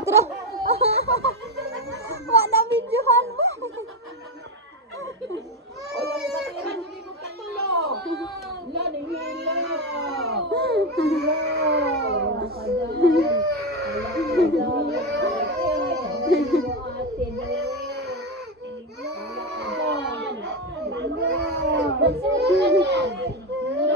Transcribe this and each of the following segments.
Otro. Wa na videohan mo.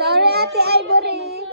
Sorry, Ate Ivory.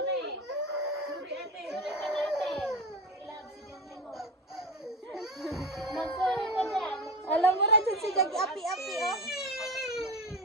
Alam mo rin si Jagi api-api, oh.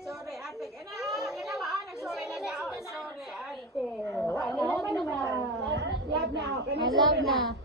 Sorry, ate. Sorry na niya. Sorry, ate. Love na. Love na. Love na.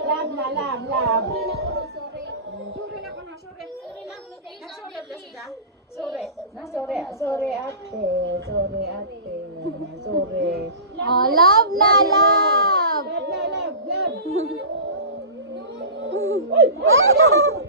Love na, love, love. Sorry na ko na, sorry. Sorry, ate. Sorry, ate. Sorry. Oh, love na, love.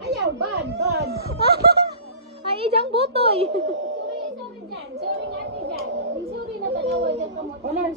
Ayaw, bad. Ay, ijang butoy.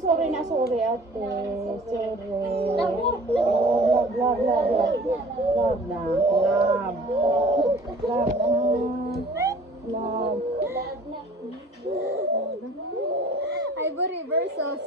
Sorry na, sorry, ate. Sorry. Love. Ivory versus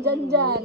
Janjan.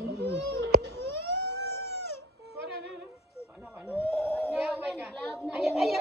Ayaw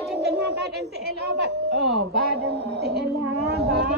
dyan ha, bad ang TL ha, bad. Oh, bad ang TL ha, bad.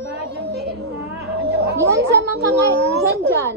Bad ang TL ha. Yun sa mga kangay, Janjan.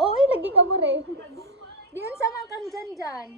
Oy, lagi ka mo rin. Diyon sa mga kang Janjan.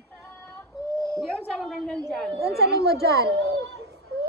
Diyon sa mga dyan. Diyon sa mo dyan.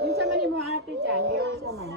Yung sa mani mo ate dyan, diyon sa mani.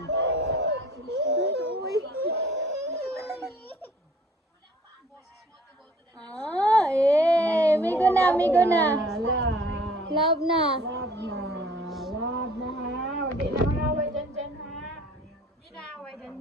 Migo na. Love na. Love na ha. Hindi na mangaway dyan ha. Hindi na away dyan.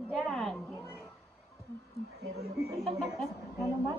Ano man?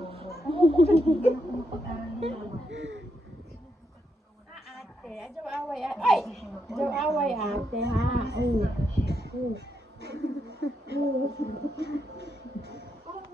Ate, adyaw away ate. Ay! Adyaw away ate ha.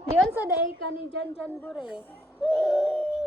Diyon sa daay ka ni Janjan Bure.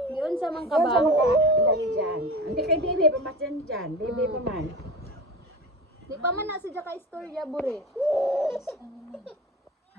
Diyon sa mga Diyon sa kaba. mga dyan. Hindi kay Bibi pa mas dyan. Bibi pa man. Di pa man na si Jaka istorya Bure.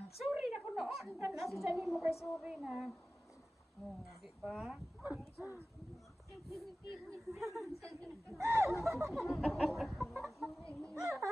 Sorry na ko noon. Nasa dyan mo kay sorry na. Di ba?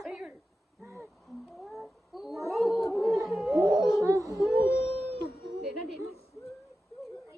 Ayun. Di na.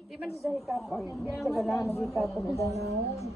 Di man siya hikap. Sa ganahan ng hikap ko na ganahan.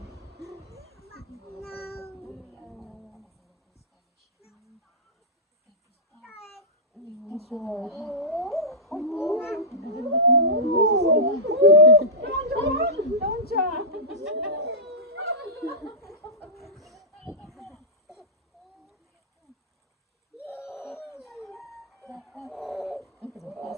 Don't jump.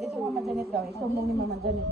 Ito Mama Janet daw. Isumbong ni Mama Janet.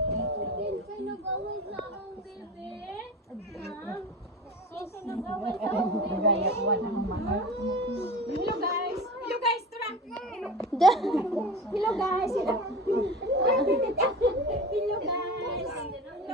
Hello guys. Hello guys. Tura. Hello guys. Hello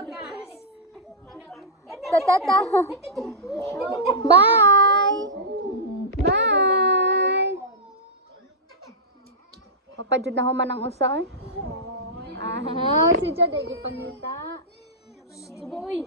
guys. Tatata. Bye. Papadjud na human ang usa. Si Jad ay ipangita. Suboy.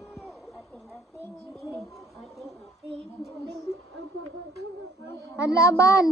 Hanlaban.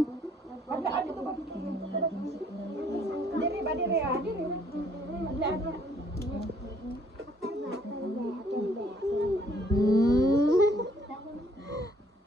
Diri ba diri ah.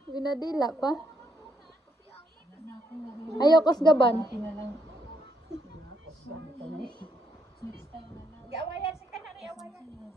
Binadila pa. Ayokos gaban. Gawayan si kanari awayan.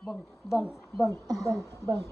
Bang, bang, bang, bang, bang.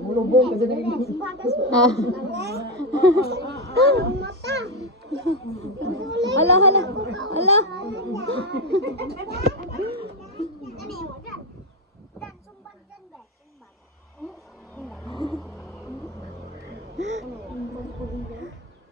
Mulubog ka dyan. Hala, hala. Hala.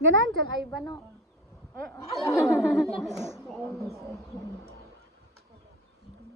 Ganan dyan ay ba no?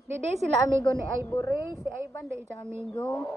Didi sila amigo ni Ivory, si Ivan dahil siyang amigo.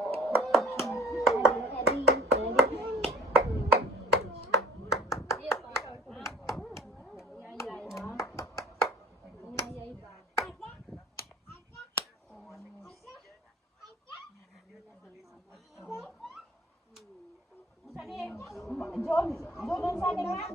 John, ang saling na.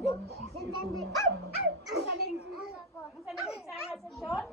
Ang saling sama sa John.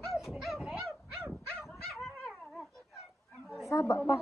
Saba pa.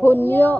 Hunyo.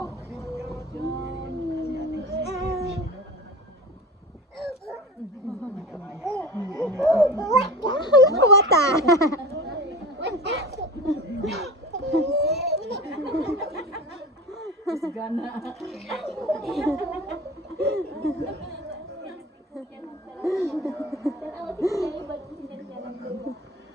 Wata. Gana.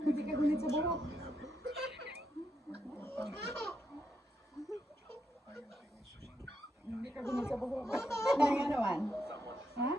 Hindi ka gunit sa buhok. Hindi ka gunit sa buhok. Ano nga naman? Ha?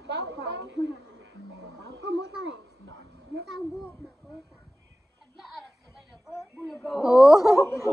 Oh.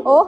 Oh.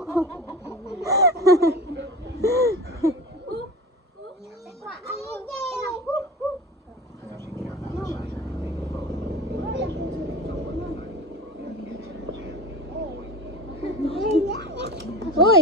Uy.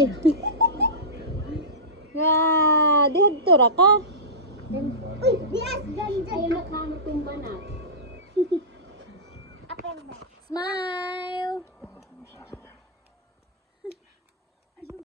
Nga, dihadto ra ka. Uy, dias, dyan. Ayaw na ka tumba na. Smile.